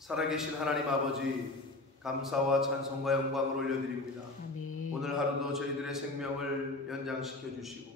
살아계신 하나님 아버지, 감사와 찬송과 영광을 올려드립니다. 아멘. 오늘 하루도 저희들의 생명을 연장시켜 주시고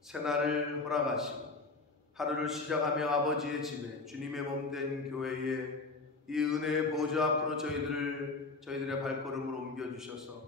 새날을 허락하시고 하루를 시작하며 아버지의 집에 주님의 몸된 교회에 이 은혜의 보좌 앞으로 저희들의 발걸음을 옮겨주셔서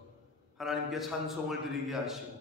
하나님께 찬송을 드리게 하시고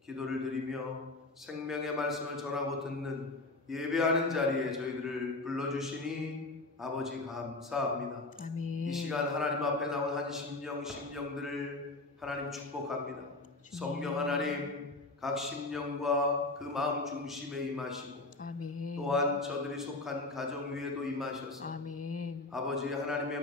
기도를 드리며 생명의 말씀을 전하고 듣는 예배하는 자리에 저희들을 불러주시니 아버지 감사합니다. 아멘. 이 시간 하나님 앞에 나온 한 심령들을 하나님 축복합니다. 성령 하나님 각 심령과 그 마음 중심에 임하시고 아멘. 또한 저들이 속한 가정 위에도 임하셔서 아멘. 아버지 하나님의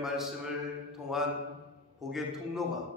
말씀을 통한 복의 통로가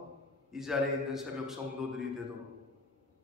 이 자리에 있는 새벽 성도들이 되도록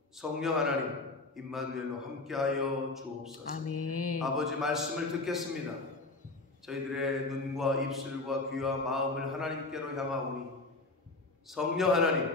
성령 하나님 임마누엘로 함께하여 주옵소서. 아멘. 아버지 말씀을 듣겠습니다. 저희들의 눈과 입술과 귀와 마음을 하나님께로 향하오니 성령 하나님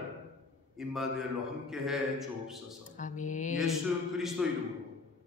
임마누엘로 함께해 주옵소서. 아멘. 예수 그리스도 이름으로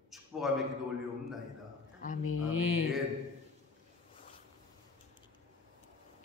축복하며 기도 올리옵나이다. 아멘. 아멘.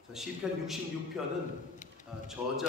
자, 시편 66편은 저자자에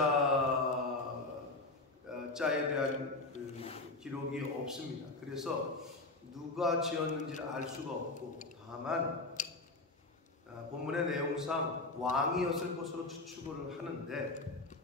대한 기록이 없습니다. 그래서 누가 지었는지를 알 수가 없고 다만 본문의 내용상 왕이었을 것으로 추측을 하는데,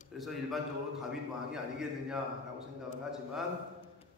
그래서 일반적으로 다윗 왕이 아니겠느냐라고 생각을 하지만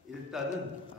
일단은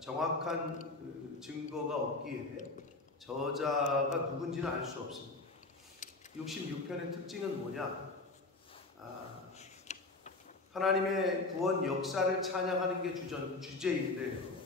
정확한 증거가 없기에 저자가 누군지는 알 수 없습니다. 66편의 특징은 뭐냐? 하나님의 구원 역사를 찬양하는 게 주제인데요.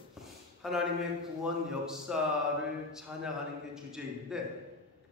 하나님의 구원 역사를 찬양하는 게 주제인데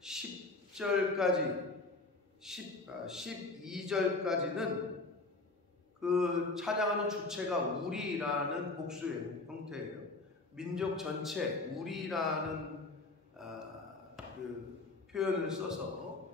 12절까지는 그 찬양하는 주체가 우리라는 복수의 형태예요. 민족 전체 우리라는 그 표현을 써서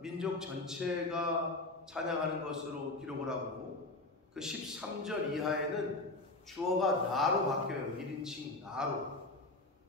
민족 전체가 찬양하는 것으로 기록을 하고, 그 13절 이하에는 주어가 나로 바뀌어요. 1인칭 나로.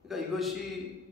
그러니까 이것이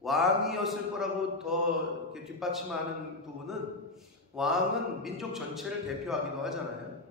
왕이었을 거라고 더 이렇게 뒷받침하는 부분은, 왕은 민족 전체를 대표하기도 하잖아요.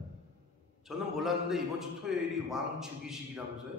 저는 몰랐는데 이번 주 토요일이 왕 죽이식이라면서요?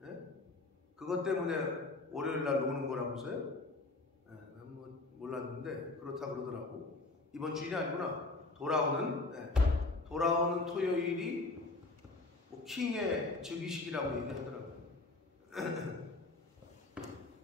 네? 그것 때문에 월요일 날 노는 거라면서요? 네, 뭐 몰랐는데 그렇다 그러더라고. 이번 주일이 아니구나. 돌아오는 토요일이 뭐 킹의 즉위식이라고 얘기하더라고요.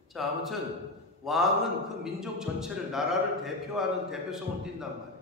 자, 아무튼 왕은 그 민족 전체를, 나라를 대표하는 대표성을 띈단 말이에요.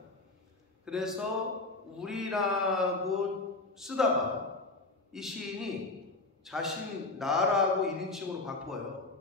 그래서 우리라고 쓰다가 이 시인이 자신 나라고 1인칭으로 바꿔요.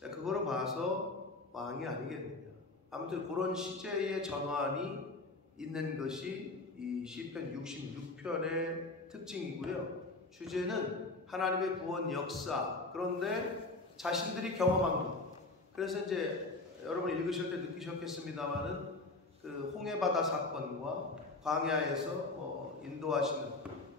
그거로 봐서 왕이 아니겠느냐. 아무튼 그런 시제의 전환이 있는 것이 이 시편 66편의 특징이고요. 주제는 하나님의 구원 역사, 그런데 자신들이 경험한 것. 그래서 이제 여러분 읽으실 때 느끼셨겠습니다마는 그 홍해바다 사건과 광야에서 인도하시는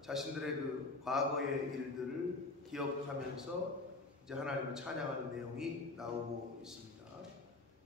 자신들의 그 과거의 일들을 기억하면서 이제 하나님을 찬양하는 내용이 나오고 있습니다.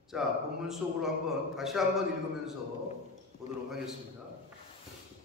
자, 본문 속으로 다시 한번 읽으면서 보도록 하겠습니다.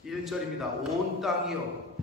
1절입니다. 온 땅이여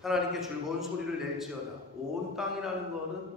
하나님께 즐거운 소리를 낼지어다. 온 땅이라는 거는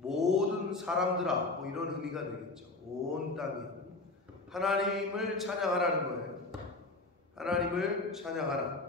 모든 사람들아, 뭐 이런 의미가 되겠죠. 온 땅이여 하나님을 찬양하라는 거예요. 하나님을 찬양하라.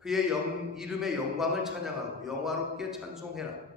그의 이름의 영광을 찬양하고 영화롭게 찬송해라.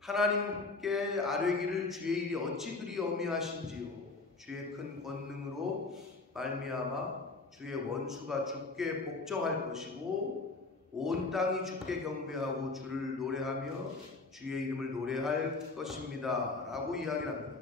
하나님께 아뢰기를 주의 일이 어찌 그리 어미하신지요. 주의 큰 권능으로 말미암아 주의 원수가 주께 복종할 것이고 온 땅이 주께 경배하고 주를 노래하며 주의 이름을 노래할 것입니다 라고 이야기를 합니다.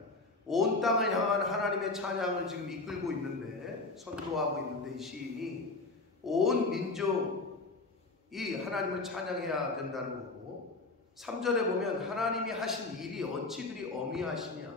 온 땅을 향한 하나님의 찬양을 지금 이끌고 있는데, 선도하고 있는데, 이 시인이 온 민족이 하나님을 찬양해야 된다는 거고, 3절에 보면 하나님이 하신 일이 어찌 그리 어미하시냐,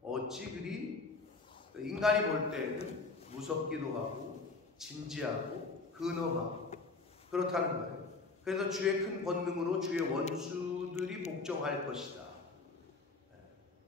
어찌 그리 인간이 볼 때는 무섭기도 하고 진지하고 근엄하고 그렇다는 거예요. 그래서 주의 큰 권능으로 주의 원수들이 복종할 것이다.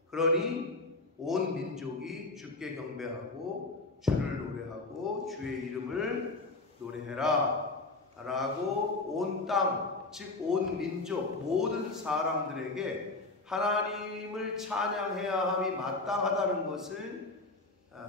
그러니 온 민족이 주께 경배하고 주를 노래하고 주의 이름을 노래해라 라고 온 땅, 즉 온 민족 모든 사람들에게 하나님을 찬양해야 함이 마땅하다는 것을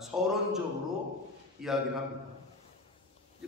서론적으로 이야기를 합니다.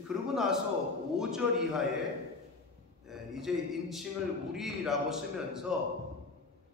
그러고 나서 5절 이하에 이제 인칭을 우리라고 쓰면서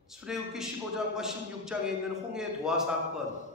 출애굽기 15장과 16장에 있는 홍해 도화 사건,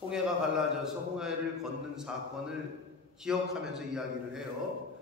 홍해가 갈라져서 홍해를 걷는 사건을 기억하면서 이야기를 해요.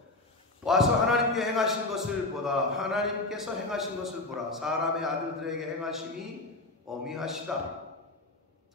와서 하나님께 행하신 것을 보라. 하나님께서 행하신 것을 보라. 사람의 아들들에게 행하심이 어미하시다.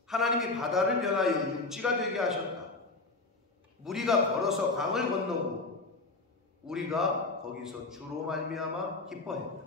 하나님이 바다를 변하여 육지가 되게 하셨다. 무리가 걸어서 강을 건너고 우리가 거기서 주로 말미암아 기뻐했다.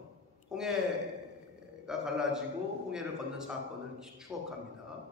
홍해가 갈라지고 홍해를 건넌 사건을 추억합니다.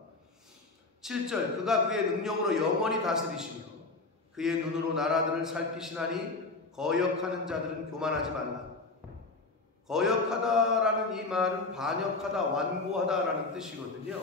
7절 그가 그의 능력으로 영원히 다스리시며 그의 눈으로 나라들을 살피시나니 거역하는 자들은 교만하지 말라. 거역하다라는 이 말은 반역하다, 완고하다라는 뜻이거든요.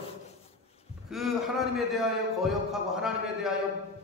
그 하나님에 대하여 거역하고 하나님에 대하여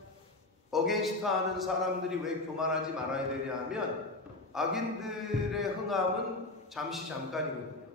어게인스트하는 사람들이 왜 교만하지 말아야 되냐 하면 악인들의 흥함은 잠깐이거든요.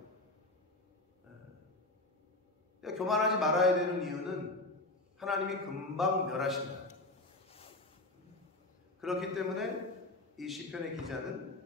교만하지 말아야 되는 이유는 하나님이 금방 멸하신다. 그렇기 때문에 이 시편의 기자는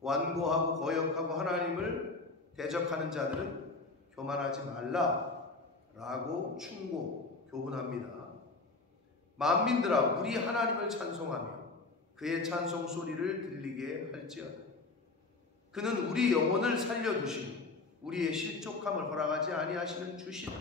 완고하고 거역하고 하나님을 대적하는 자들은 교만하지 말라라고 충고, 교훈합니다. 만민들아 우리 하나님을 찬송하며 그의 찬송 소리를 들리게 할지어다. 그는 우리 영혼을 살려두시고 우리의 실족함을 허락하지 아니하시는 주시다.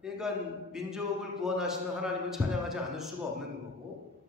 그러니까 민족을 구원하시는 하나님을 찬양하지 않을 수가 없는 거고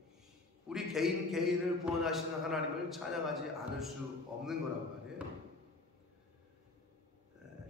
우리 개인을 구원하시는 하나님을 찬양하지 않을 수 없는 거란 말이에요.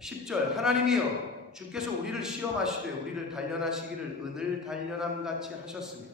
10절 하나님이여 주께서 우리를 시험하시되 우리를 단련하시기를 은을 단련함같이 하셨으며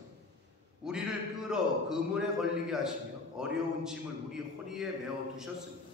우리를 끌어 그물에 걸리게 하시며 어려운 짐을 우리 허리에 메어 두셨습니다.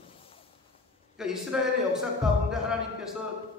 그러니까 이스라엘의 역사 가운데 하나님께서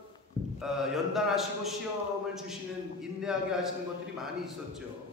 연단하시고 시험을 주시는 인내하게 하시는 것들이 많이 있었죠.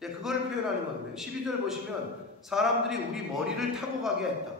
그걸 표현하는 건데 12절 보시면 사람들이 우리 머리를 타고 가게 했다.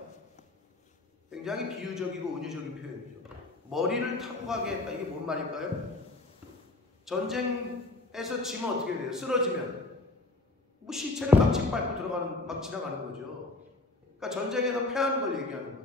굉장히 비유적이고 은유적인 표현이죠. 머리를 타고 가게 했다. 이게 뭔 말일까요? 전쟁에서 지면 어떻게 돼요? 쓰러지면 뭐 시체를 막 짓밟고 막 지나가는 거죠. 그러니까 전쟁에서 패하는 걸 얘기하는 거예요.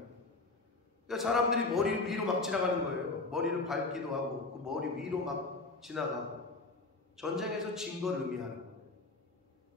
그러니까 사람들이 머리 위로 막 지나가는 거예요. 머리를 밟기도 하고 그 머리 위로 막 지나가고 전쟁에서 진 걸 의미하는 거예요.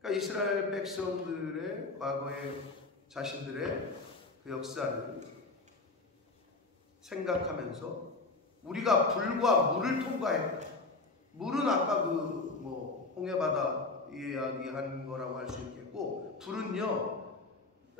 그러니까 이스라엘 백성들의 과거의 자신들의 그 역사를 생각하면서 우리가 불과 물을 통과했다. 물은 아까 홍해바다 이야기한 거라고 할 수 있겠고 불은요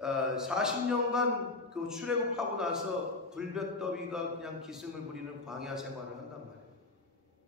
40년간 그 출애굽하고 나서 불볕더위가 그냥 기승을 부리는 광야 생활을 한단 말이에요.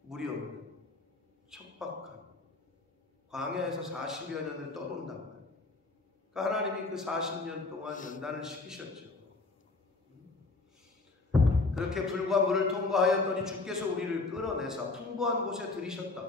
물이 없는 척박한 광야에서 40여 년을 떠돈단 말이에요. 그러니까 하나님이 그 40년 동안 연단을 시키셨죠. 그렇게 불과 물을 통과하였더니 주께서 우리를 끌어내사 풍부한 곳에 들이셨다.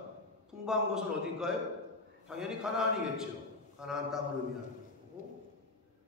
풍부한 곳은 어딘가요? 당연히 가나안이겠죠. 가나안 땅을 의미하는 거고.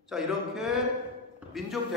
자, 이렇게 민족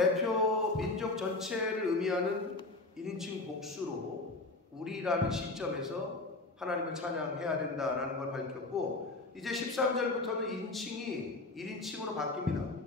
전체를 의미하는 1인칭 복수로 우리라는 시점에서 하나님을 찬양해야 된다라는 걸 밝혔고 이제 13절부터는 1인칭으로 바뀝니다.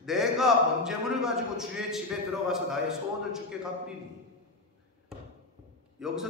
내가 번제물을 가지고 주의 집에 들어가서 나의 소원을 주께 갚으리니. 여기서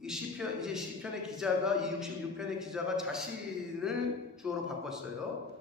이제 시편의 기자가 이 66편의 기자가 자신을 주어로 바꿨어요.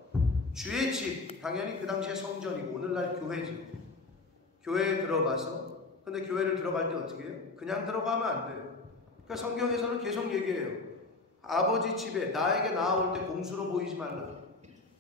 주의 집, 당연히 그 당시에 성전이고 오늘날 교회죠. 교회에 들어가서 근데 교회를 들어갈 때 어떻게 해요? 그냥 들어가면 안 돼요. 그러니까 성경에서는 계속 얘기해요. 아버지 집에 나에게 나아올 때 공수로 보이지 말라.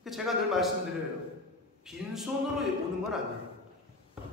제가 늘 말씀드려요. 빈손으로 오는 건 아니에요.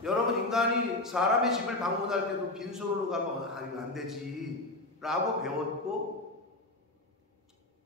여러분 인간이 사람의 집을 방문할 때도 빈손으로 가면 안 되지 라고 배웠고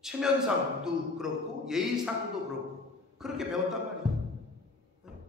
체면상도 그렇고 예의상도 그렇고 그렇게 배웠단 말이에요.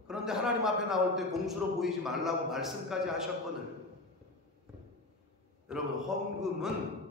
그런데 하나님 앞에 나올 때 공수로 보이지 말라고 말씀까지 하셨거늘 여러분, 헌금은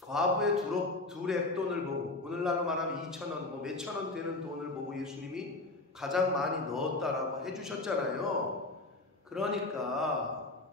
과부의 두 랩돈을 보고, 오늘날로 말하면 2,000원, 뭐 몇천 원 되는 돈을 보고 예수님이 가장 많이 넣었다라고 해주셨잖아요. 그러니까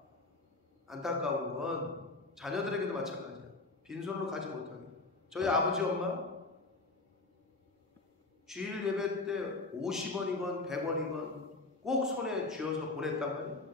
안타까운 건 자녀들에게도 마찬가지야. 빈손으로 가지 못하게. 저희 아버지 엄마 주일 예배 때 50원이건 100원이건 꼭 손에 쥐어서 보냈단 말이에요.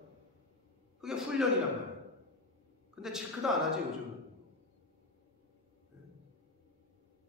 그게 훈련이란 말이에요. 근데 체크도 안 하지 요즘은.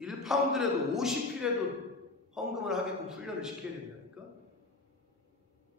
1파운드라도 50필에도 헌금을 하게끔 훈련을 시켜야 된다니까.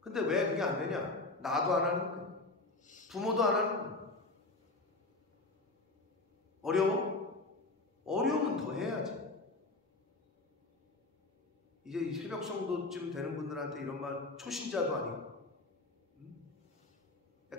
근데 왜 그게 안 되냐? 나도 안 하는데, 부모도 안 하는데. 어려워? 어려우면 더 해야지. 이제 이 새벽 성도쯤 되는 분들한테 이런 말, 초신자도 아니고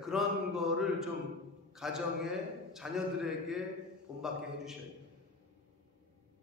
그런 거를 좀 가정에 자녀들에게 본받게 해주셔야 돼요.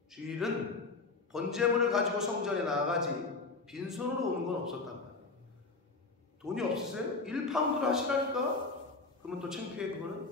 주일은 번제물을 가지고 성전에 나아가지 빈손으로 오는 건 없었단 말이에요. 돈이 없으세요? 1파운드로 하시라니까? 그러면 또 창피해. 그거는?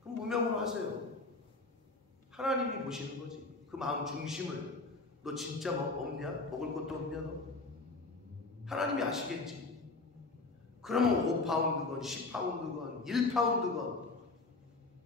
그럼 무명으로 하세요. 하나님이 보시는 거지. 그 마음 중심을. 너 진짜 없냐? 먹을 것도 없냐 너? 하나님이 아시겠지. 그러면 5파운드건 10파운드건 1파운드건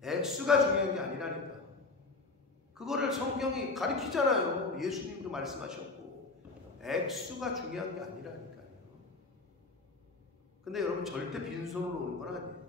액수가 중요한 게 아니라니까. 그거를 성경이 가르치잖아요. 예수님도 말씀하셨고. 액수가 중요한 게 아니라니까요. 근데 여러분 절대 빈손으로 오는 건 아니에요.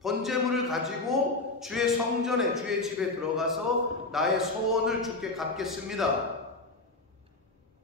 번제물을 가지고 주의 성전에, 주의 집에 들어가서 나의 소원을 주께 갚겠습니다.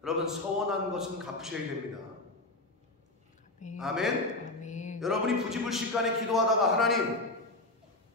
여러분, 서원한 것은 갚으셔야 됩니다. 아멘. 아멘. 여러분이 부지불식간에 기도하다가 하나님,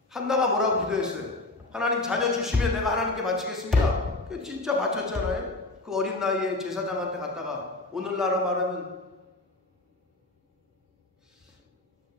한나가 뭐라고 기도했어요? 하나님 자녀 주시면 내가 하나님께 바치겠습니다. 그 진짜 바쳤잖아요. 그 어린 나이에 제사장한테 갔다가 오늘날로 말하면,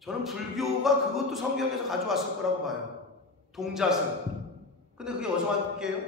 저는 불교가 그것도 성경에서 가져왔을 거라고 봐요. 동자승. 근데 그게 어디서 왔게요?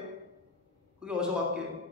그게 어디서 왔게요?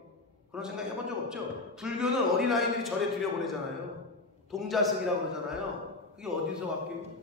그런 생각 해본 적 없죠? 불교는 어린아이들이 절에 들여보내잖아요. 동자승이라고 그러잖아요. 그게 어디서 왔게요?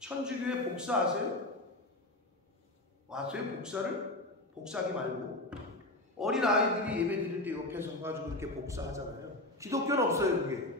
천주교의 복사 아세요? 왔어요? 복사를? 복사하기 말고 어린아이들이 예배 드릴 때 옆에서 서가지고 이렇게 복사하잖아요. 기독교는 없어요 그게.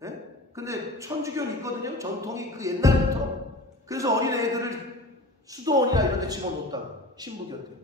네? 근데 천주교는 있거든요. 전통이 그 옛날부터. 그래서 어린애들을 수도원이나 이런 데 집어넣었다고. 신부 곁에.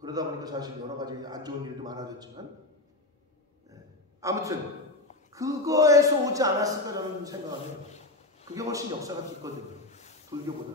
그러다 보니까 사실 여러 가지 안 좋은 일도 많아졌지만, 네. 아무튼 그거에서 오지 않았을까 저는 생각하면 그게 훨씬 역사가 깊거든요. 불교보다.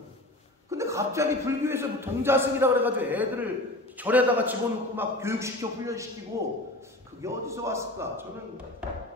근데 갑자기 불교에서 동자승이라 그래가지고 애들을 절에다가 집어넣고 막 교육시켜 훈련시키고 그게 어디서 왔을까? 저는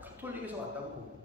가톨릭에서 왔다고 봅니다.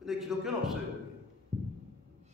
근데 기독교는 없어요.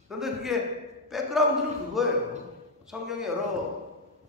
그런데 그게 백그라운드는 그거예요. 성경에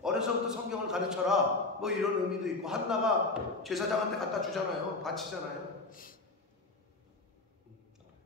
어려서부터 성경을 가르쳐라 뭐 이런 의미도 있고, 한나가 제사장한테 갖다 주잖아요. 바치잖아요.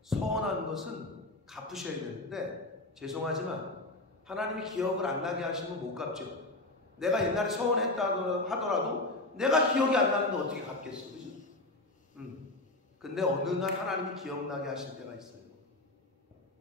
서원한 것은 갚으셔야 되는데 죄송하지만 하나님이 기억을 안 나게 하시면 못 갚죠. 내가 옛날에 서원했다 하더라도 내가 기억이 안 나는데 어떻게 갚겠어. 그죠? 근데 어느 날 하나님이 기억나게 하실 때가 있어요.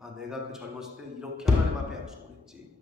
아, 내가 그 젊었을 때 이렇게 하나님 앞에 약속을 했지.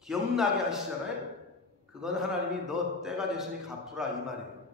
기억나게 하시잖아요. 그건 하나님이 너 때가 됐으니 갚으라 이 말이에요.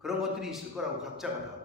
그런 것들이 있을 거라고 각자가 다.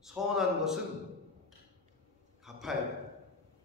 서운한 것은 갚아야 돼요.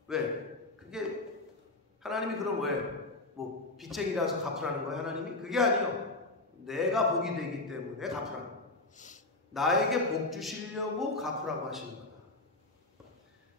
왜? 그게 하나님이 그럼 왜? 뭐 빚쟁이라서 갚으라는 거예요 하나님이? 그게 아니요. 내가 복이 되기 때문에 갚으라는 거예요. 나에게 복 주시려고 갚으라고 하시는 거다.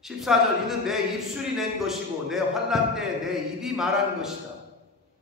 14절, 이는 내 입술이 낸 것이고 내 환난 때 내 입이 말하는 것이다.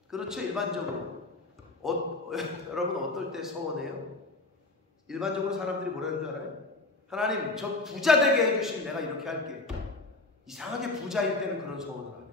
그렇죠. 일반적으로 여러분 어떨 때 서원해요? 일반적으로 사람들이 뭐라는 줄 알아요? 하나님 저 부자 되게 해주시면 내가 이렇게 할게. 이상하게 부자일 때는 그런 서원을 안 해요.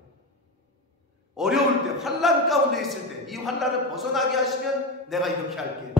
어려울 때, 환난 가운데 있을 때 이 환난을 벗어나게 하시면 내가 이렇게 할게.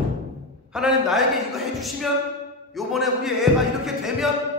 하나님 나에게 이거 해주시면, 요번에 우리 애가 이렇게 되면,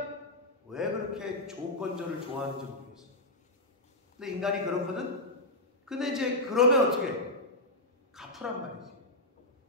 왜 그렇게 조건절을 좋아하는지 모르겠어요. 근데 인간이 그렇거든. 근데 이제 그러면 어떻게 해? 갚으란 말이지.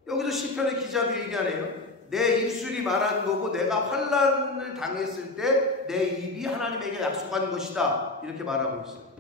여기서 시편의 기자도 얘기하네요. 내 입술이 말한 거고 내가 환난을 당했을 때 내 입이 하나님에게 약속한 것이다. 이렇게 말하고 있어요.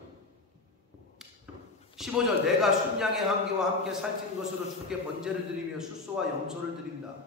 15절 내가 순양의 한기와 함께 살찐 것으로 주께 번제를 드리며 숫소와 염소를 드린다.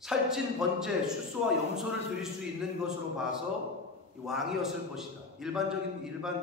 살찐 번제, 숫소와 염소를 드릴 수 있는 것으로 봐서 왕이었을 것이다. 일반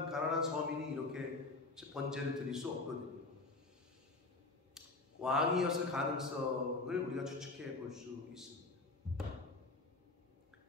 가난한 서민이 이렇게 번제를 드릴 수 없거든요. 왕이었을 가능성을 우리가 추측해 볼 수 있습니다.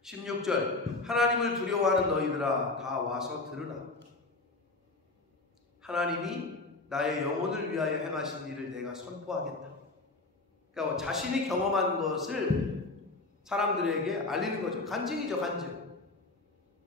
16절 하나님을 두려워하는 너희들아 다 와서 들으라. 하나님이 나의 영혼을 위하여 행하신 일을 내가 선포하겠다. 그러니까 자신이 경험한 것을 사람들에게 알리는 거죠. 간증이죠, 간증.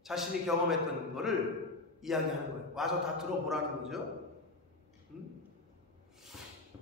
자신이 경험했던 거를 이야기하는 거예요. 와서 다 들어보라는 거죠.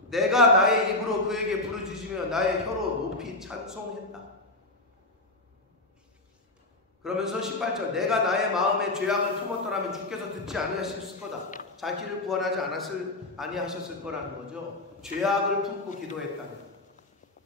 내가 나의 입으로 그에게 부르짖으며 나의 혀로 높이 찬송했다. 그러면서 18절 내가 나의 마음에 죄악을 품었더라면 주께서 듣지 않으셨을 거다. 자기를 구원하지 아니하셨을 거라는 거죠. 죄악을 품고 기도했다는.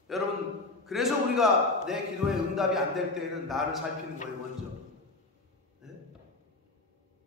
여러분 그래서 우리가 내 기도에 응답이 안 될 때에는 나를 살피는 거예요. 먼저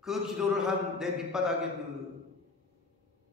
그 기도를 한 내 밑바닥에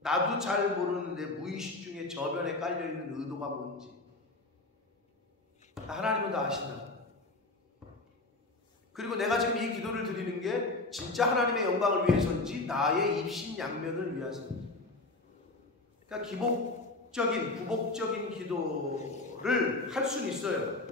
나도 잘 모르는 내 무의식 중에 저변에 깔려있는 의도가 뭔지 하나님은 다 아신다. 그리고 내가 지금 이 기도를 드리는 게 진짜 하나님의 영광을 위해서인지 나의 입신양면을 위해서인지. 그러니까 구복적인 기도를 할 수는 있어요.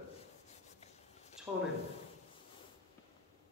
처음에는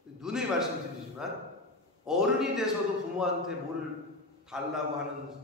누누이 말씀드리지만 어른이 돼서도 부모한테 뭐를 달라고 하는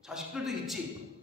자식들도 있지.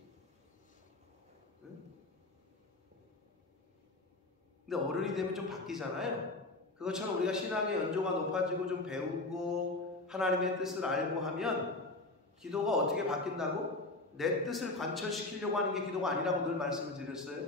근데 어른이 되면 좀 바뀌잖아요. 그것처럼 우리가 신앙의 연조가 높아지고 좀 배우고 하나님의 뜻을 알고 하면 기도가 어떻게 바뀐다고? 내 뜻을 관철시키려고 하는 게 기도가 아니라고 늘 말씀을 드렸어요.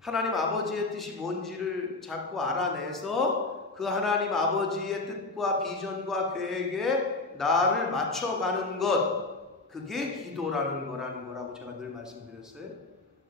하나님 아버지의 뜻이 뭔지를 자꾸 알아내서 그 하나님 아버지의 뜻과 비전과 계획에 나를 맞춰가는 것, 그게 기도라는 거라고 제가 늘 말씀드렸어요.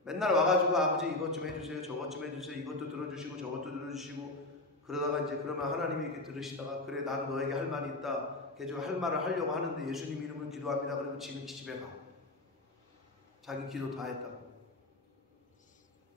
맨날 와가지고 아버지 이것 좀 해주세요, 저것 좀 해주세요, 이것도 들어주시고 저것도 들어주시고 그러다가 이제 그러면 하나님이 이렇게 들으시다가 그래 나도 너에게 할 말이 있다. 걔가 할 말을 하려고 하는데 예수님 이름으로 기도합니다. 그러면 지는 집에 가. 자기 기도 다 했다고.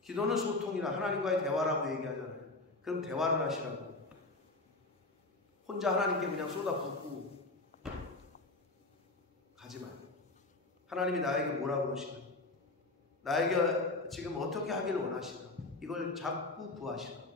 기도는 소통이나 하나님과의 대화라고 얘기하잖아요. 그럼 대화를 하시라고. 혼자 하나님께 그냥 쏟아붓고 가지 마요. 하나님이 나에게 뭐라고 그러시나? 나에게 지금 어떻게 하기를 원하시나? 이걸 자꾸 구하시라.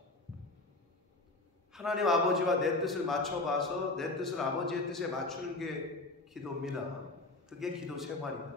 하나님 아버지와 내 뜻을 맞춰봐서 내 뜻을 아버지의 뜻에 맞추는 게 기도입니다. 그게 기도 생활이다.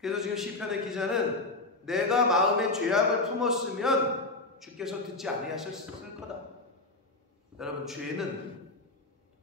그래서 지금 시편의 기자는 내가 마음에 죄악을 품었으면 주께서 듣지 아니하셨을 거다. 여러분 죄는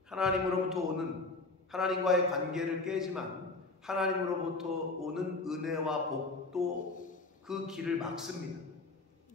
하나님으로부터 오는 하나님과의 관계를 깨지만 하나님으로부터 오는 은혜와 복도 그 길을 막습니다.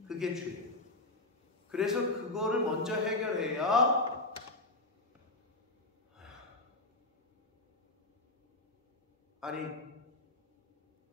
그게 죄예요. 그래서 그거를 먼저 해결해야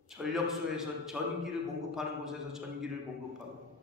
전력소에서 전기를 공급하는 곳에서 전기를 공급하고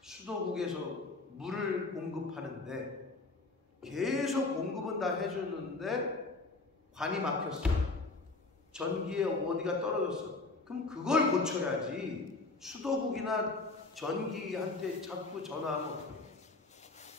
수도국에서 물을 공급하는데 계속 공급은 다 해주는데 관이 막혔어. 전기에 어디가 떨어졌어. 그럼 그걸 고쳐야지. 수도국이나 전기한테 자꾸 전화하면 어떡해.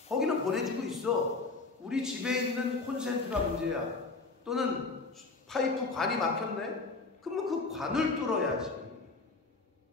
거기는 보내주고 있어. 우리 집에 있는 콘센트가 문제야. 또는 파이프 관이 막혔네. 그러면 그 관을 뚫어야지.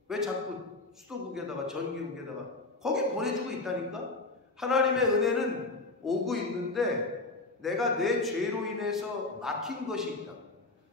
왜 자꾸 수도국에다가 전기국에다가 거기 보내주고 있다니까. 하나님의 은혜는 오고 있는데 내가 내 죄로 인해서 막힌 것이 있다.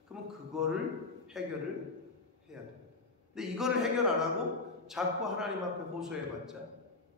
그러면 그거를 해결을 해야 돼. 근데 이거를 해결 안 하고 자꾸 하나님 앞에 호소해봤자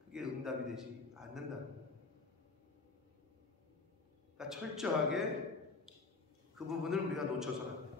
그게 응답이 되지 않는다는 거예요. 그러니까 철저하게 그 부분을 우리가 놓쳐서는 안 됩니다.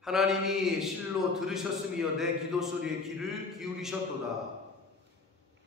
하나님이 실로 들으셨으며 내 기도 소리에 귀를 기울이셨도다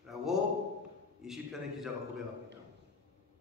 라고 이 시편의 기자가 고백합니다.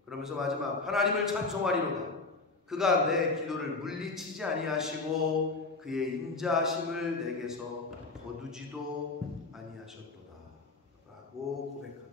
그러면서 마지막 하나님을 찬송하리로다. 그가 내 기도를 물리치지 아니하시고 그의 인자하심을 내게서 거두지도 아니하셨도다. 라고 고백합니다.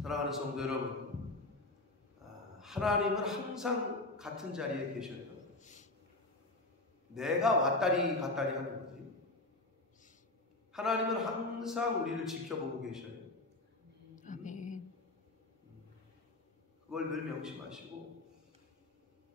사랑하는 성도 여러분, 하나님은 항상 같은 자리에 계셔요. 내가 왔다리 갔다리 하는 거지. 하나님은 항상 우리를 지켜보고 계셔요. 아멘. 그걸 늘 명심하시고,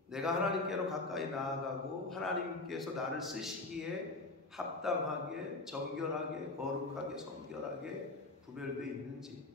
내가 하나님께로 가까이 나아가고 하나님께서 나를 쓰시기에 합당하게, 정결하게, 거룩하게, 성결하게 구별되어 있는지.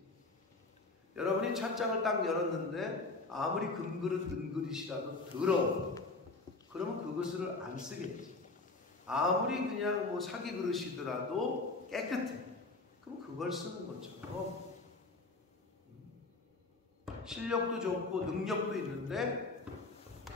여러분이 찻장을 딱 열었는데 아무리 금그릇 은그릇이라도 더러워, 그러면 그것을 안 쓰겠지. 아무리 그냥 뭐 사기 그릇이더라도 깨끗해, 그럼 그걸 쓰는 것처럼 실력도 좋고 능력도 있는데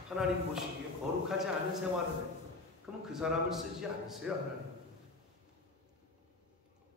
하나님 보시기에 거룩하지 않은 생활을 해, 그러면 그 사람을 쓰지 않으세요, 하나님.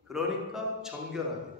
그러니까 정결하게,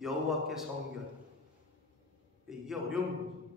여호와께 성결, 이게 어려운 거죠.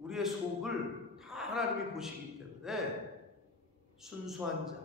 우리의 속을 다 하나님이 보시기 때문에 순수한 자,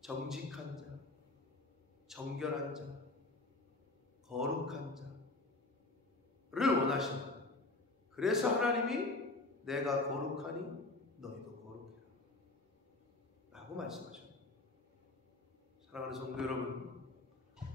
정직한 자, 정결한 자, 거룩한 자를 원하신다. 그래서 하나님이 내가 거룩하니 너희도 거룩해라 라고 말씀하셨습니다. 사랑하는 성도 여러분,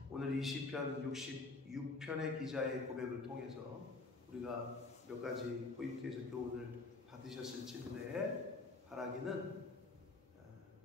오늘 이 시편 66편의 기자의 고백을 통해서 우리가 몇 가지 포인트에서 교훈을 받으셨을진데, 바라기는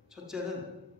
첫째는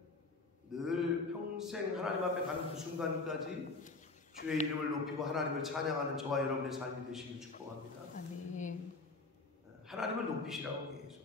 늘 평생 하나님 앞에 가는 그 순간까지 주의 이름을 높이고 하나님을 찬양하는 저와 여러분의 삶이 되시길 축복합니다. 아멘. 하나님을 높이시라고 계속,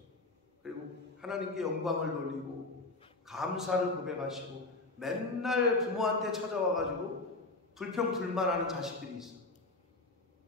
그리고 하나님께 영광을 돌리고 감사를 고백하시고, 맨날 부모한테 찾아와가지고 불평불만하는 자식들이 있어.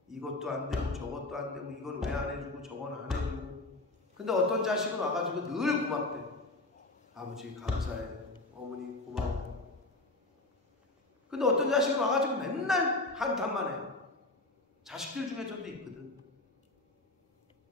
이것도 안 되고 저것도 안 되고, 이건 왜 안 해주고 저건 안 해주고. 근데 어떤 자식은 와가지고 늘 고맙대. 아버지 감사해요, 어머니 고마워요. 근데 어떤 자식은 와가지고 맨날 한탄만 해요. 자식들 중에 저도 있거든.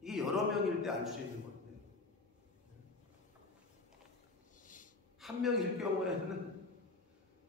이게 여러 명일 때 알 수 있는 건데, 한 명일 경우에는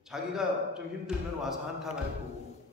자기가 좀 힘들면 와서 한탄할 거고,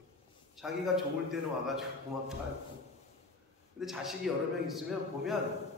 자기가 좋을 때는 와가지고 고맙다 할 거고. 근데 자식이 여러 명 있으면 보면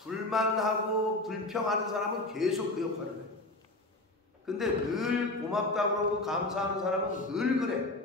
불만하고 불평하는 사람은 계속 그 역할을 해. 근데 늘 고맙다 그러고 감사하는 사람은 늘 그래.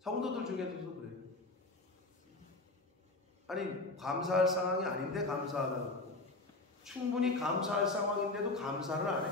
성도들 중에서도 그래요. 아니, 감사할 상황이 아닌데 감사하다고, 충분히 감사할 상황인데도 감사를 안 해.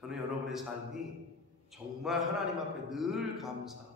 저는 여러분의 삶이 정말 하나님 앞에 늘 감사,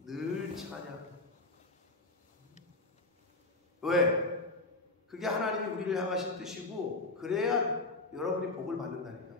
늘 찬양. 왜? 그게 하나님이 우리를 향하신 뜻이고, 그래야 여러분이 복을 받는다니까요.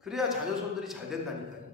그래야 자녀손들이 잘 된다니까요.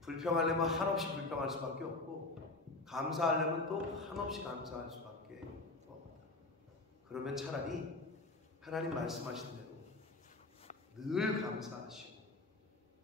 불평하려면 한없이 불평할 수밖에 없고, 감사하려면 또 한없이 감사할 수밖에 없다. 그러면 차라리 하나님 말씀하신 대로 늘 감사하시고,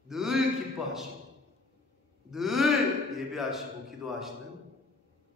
늘 기뻐하시고, 늘 예배하시고 기도하시는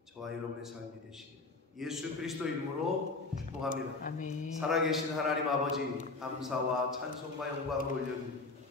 저와 여러분의 삶이 되시길 예수 그리스도 이름으로 축복합니다. 아멘. 살아계신 하나님 아버지, 감사와 찬송과 영광을 올려드립니다.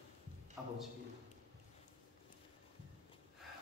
아버지,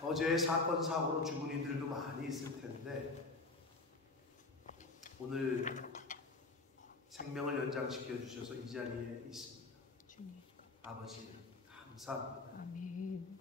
어제 사건 사고로 죽은 이들도 많이 있을 텐데 오늘 생명을 연장시켜 주셔서 이 자리에 있습니다. 주님. 아버지 감사합니다. 아멘.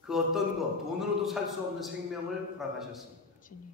그 어떤 것, 돈으로도 살 수 없는 생명을 허락하셨습니다. 주님.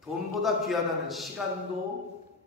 돈보다 귀하다는 시간도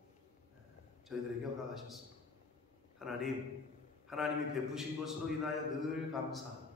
저희들에게 허락하셨습니다. 하나님, 하나님이 베푸신 것으로 인하여 늘 감사합니다.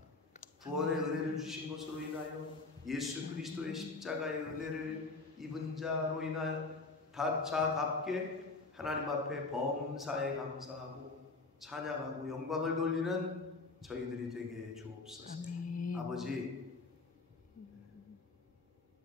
구원의 은혜를 주신 것으로 인하여, 예수 그리스도의 십자가의 은혜를 입은 자로 인하여 자답게 하나님 앞에 범사에 감사하고 찬양하고 영광을 돌리는 저희들이 되게 주옵소서. 아멘. 아버지,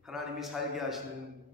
하나님이 살게 하시는,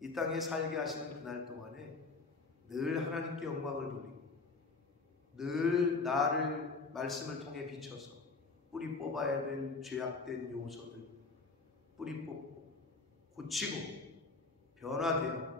이 땅에 살게 하시는 그날 동안에 늘 하나님께 영광을 돌리고, 늘 나를 말씀을 통해 비춰서 뿌리 뽑아야 될 죄악된 요소들 뿌리 뽑고, 고치고 변화되어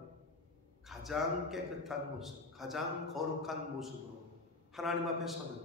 가장 깨끗한 모습, 가장 거룩한 모습으로 하나님 앞에 서는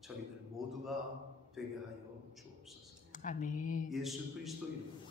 저희들 모두가 되게 하여 주옵소서. 아멘. 예수 그리스도 이름으로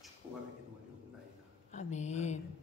축복하며 기도하옵나이다. 아멘.